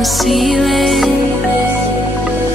the ceiling,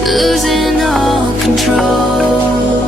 losing all control.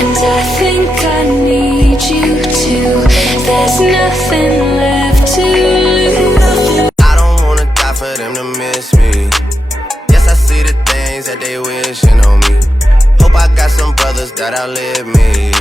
And I think I need you too. There's nothing left to lose. I don't wanna die for them to miss me. Yes, I see the things that they wishing on me. Hope I got some brothers that outlive me.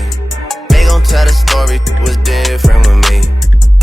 They gon' tell the story was different with me.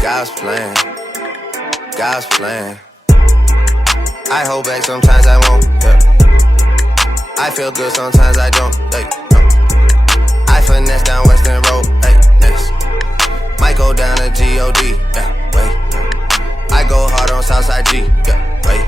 God's plan, God's plan. I hold back, sometimes I won't, yeah. I feel good, sometimes I don't, hey, no. I finesse down Western Road, hey, next. Might go down to G.O.D., yeah, wait. I go hard on Southside G, yeah, wait.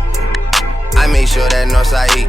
I make sure that Northside eat.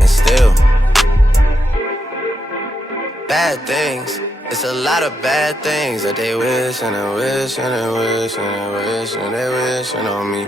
And still bad things, it's a lot of bad things that they wish and they wish and they wish and they wish and they wishing on me.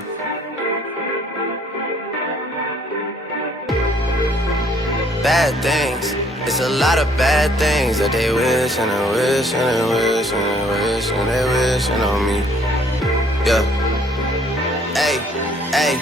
Bad things, it's a lot of bad things that they wish and they wish and they wish and they wish and they wishing on me. Yeah. Hey, hey.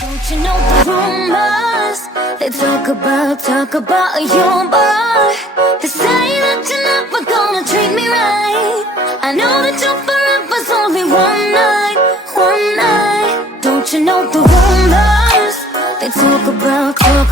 Don't you know the rumors? They talk about your boy. They say that you're never gonna treat me right. I know that your forever's only one night, one night. Don't you know the rumors? They talk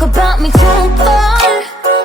about me too far.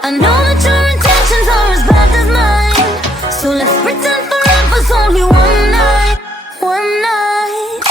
I know that your intentions are as bad as mine. So let's pretend forever's only one night, one night.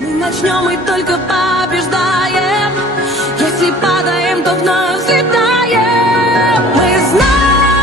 Начнем и только побеждаем. Если падаем, то вновь взлетаем. Мы знаем,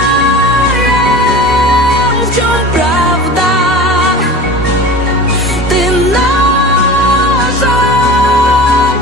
в чем правда. Ты наша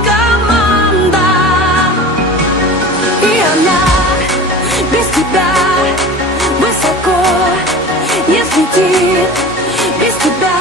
команда. И она без тебя высоко не взлетит. Без тебя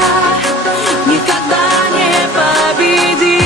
никогда не победит.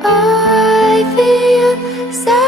I feel so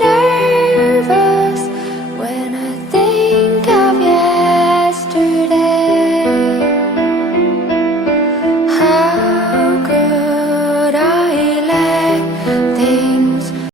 nervous when I think